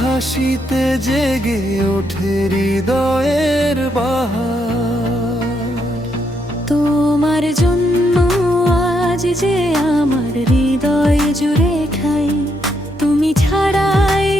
হাসিতে জেগে ওঠে হৃদয়ের বাহার। তোমার জন্য আজ যে আমার হৃদয় জুড়ে ঠাই, তুমি ছাড়াই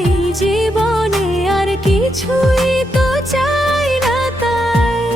জীবনে আর কিছুই তো চাই না তাই।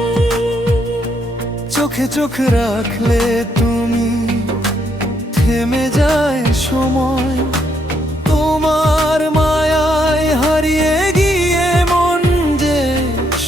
চোখে চোখ রাখলে তুমি থেমে যায় সময়, তোমার মায়ায় হারিয়ে গিয়ে মন যে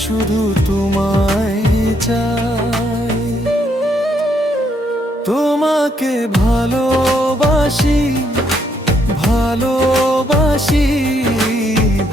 শুধু তোমায় চাই। তোমাকে ভালোবাসি ভালোবাসি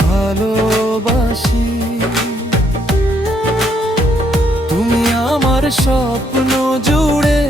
ভালোবাসি, তুমি আমার স্বপ্ন জুড়ে,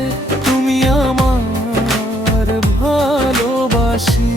তুমি আমার ভালোবাসি।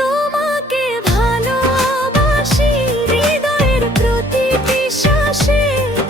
তোমাকে ভালোবাসি হৃদয়ের প্রতিটি শ্বাসে,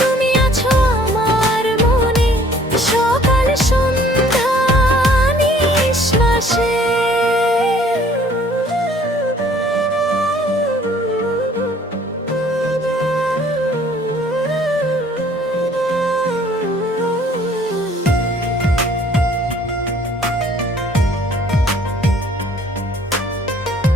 তুমি আছো আমার মনে সকাল সন্ধ্যা নিঃশ্বাসে।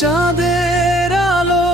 চাঁদের আলো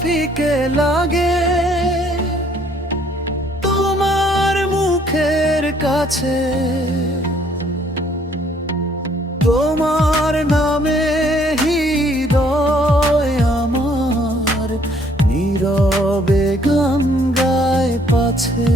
ফিকে লাগে তোমার মুখের কাছে, তোমার নামে হৃদয় আমার নীরবে গান গায় পাছে।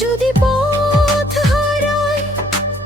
যদি পথ হারাই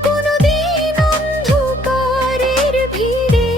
কোনদিন অন্ধকারের ভিড়ে,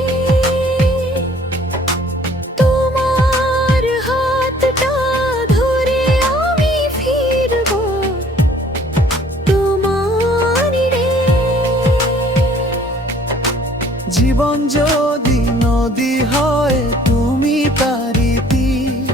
তোমার হাতটা ধরে আমি ফিরব তোমারই রে। জীবন যদি নদী হয় তুমি তারি তীর,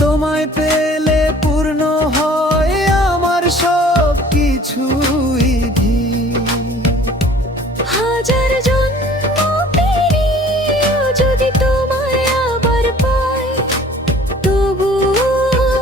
তোমায় পেলে পূর্ণ হয় আমার সব কিছুই ধীর। হাজার জন্ম পেরিয়েও যদি তোমায় আবার পাই, তবু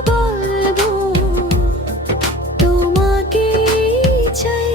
বলবো তোমাকেই চাই,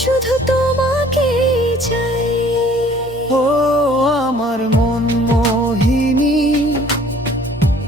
শুধু তোমাকেই চাই। ও আমার মন মোহিনী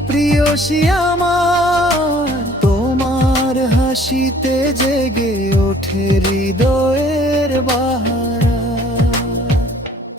প্রিয়সী আমার, তোমার হাসিতে জেগে ওঠে হৃদয়ের বাহারা।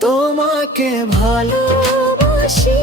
তোমাকে ভালোবাসি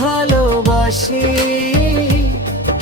ভালোবাসি,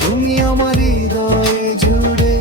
তুমি আমার হৃদয়ে জুড়ে,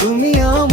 তুমি আমার